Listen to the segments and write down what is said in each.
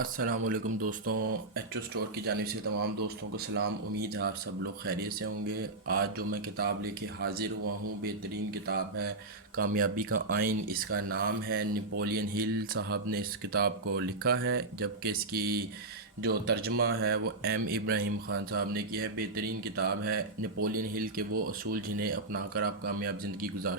السلام علیکم دوستوں، ایچ او اسٹور کی جانب سے تمام دوستوں کو سلام۔ امید ہے آپ سب لوگ خیریت سے ہوں گے۔ آج جو میں کتاب لے کے حاضر ہوا ہوں بہترین کتاب ہے، کامیابی کا آئین۔ اس کا نام ہے، نیپولین ہل صاحب نے اس کتاب کو لکھا ہے، جبکہ اس کی جو ترجمہ ہے وہ ایم ابراہیم خان صاحب نے کیا ہے۔ بہترین کتاب ہے نیپولین ہل کے وہ اصول جنہیں اپنا کر آپ کامیاب زندگی گزار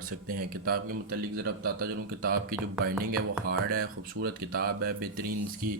سکتے ہیں۔ کتاب کے متعلق ذرا بتاتا چلوں، کتاب کی جو بائنڈنگ ہے وہ ہارڈ ہے، خوبصورت کتاب ہے، بہترین اس کی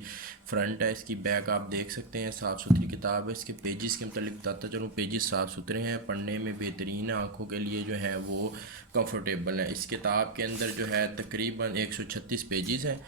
فرنٹ ہے، اس کی بیک آپ دیکھ سکتے ہیں، صاف ستھری کتاب ہے۔ اس کے پیجز کے متعلق بتاتا چلوں، پیجز صاف ستھرے ہیں، پڑھنے میں بہترین، آنکھوں کے لیے جو ہے وہ کمفرٹیبل ہیں۔ اس کتاب کے اندر جو ہے تقریباً 136 پیجز ہیں،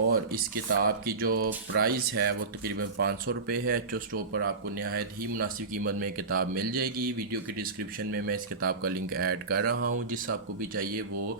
اور اس کتاب کی جو پرائز ہے وہ تقریباً 500 روپے ہے۔ ایچ او اسٹور پر آپ کو نہایت ہی مناسب قیمت میں کتاب مل جائے گی۔ ویڈیو کی ڈسکرپشن میں اس کتاب کا لنک ایڈ کر رہا ہوں، جس آپ کو بھی چاہیے وہ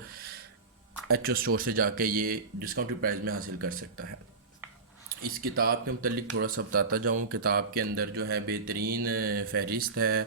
ایچ او اسٹور سے جا کے یہ ڈسکاؤنٹڈ پرائز میں حاصل کر سکتا ہے۔ اس کتاب کے متعلق تھوڑا سا بتاتا جاؤں، کتاب کے اندر جو ہے بہترین فہرست ہے،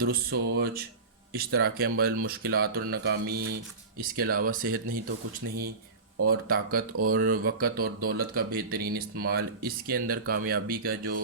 درست سوچ، اشتراک عمل، مشکلات اور ناکامی، اس کے علاوہ صحت نہیں تو کچھ نہیں، اور طاقت اور وقت اور دولت کا بہترین استعمال۔ اس کے اندر کامیابی کا جو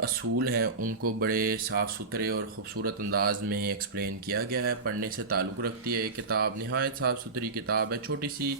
اصول ہیں ان کو بڑے صاف ستھرے اور خوبصورت انداز میں ایکسپلین کیا گیا ہے۔ پڑھنے سے تعلق رکھتی ہے یہ کتاب، نہایت صاف ستھری کتاب ہے، چھوٹی سی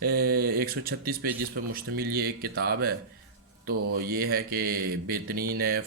136 پیجز پر مشتمل یہ ایک کتاب ہے۔ تو یہ ہے کہ بہترین ہے،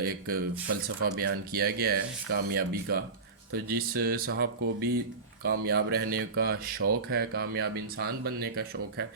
ایک فلسفہ بیان کیا گیا ہے کامیابی کا۔ تو جس صاحب کو بھی کامیاب رہنے کا شوق ہے، کامیاب انسان بننے کا شوق ہے،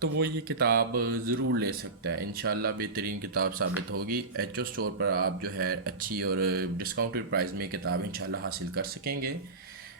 تو وہ یہ کتاب ضرور لے سکتا ہے۔ انشاءاللہ بہترین کتاب ثابت ہوگی۔ ایچ او اسٹور پر آپ جو ہے اچھی اور ڈسکاؤنٹڈ پرائز میں کتاب انشاءاللہ حاصل کر سکیں گے۔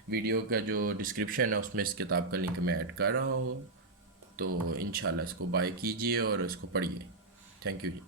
ویڈیو کا جو ڈسکرپشن ہے اس میں اس کتاب کا لنک میں ایڈ کر رہا ہوں، تو انشاءاللہ اس کو بائی کیجئے اور اس کو پڑھیے۔ Thank you G.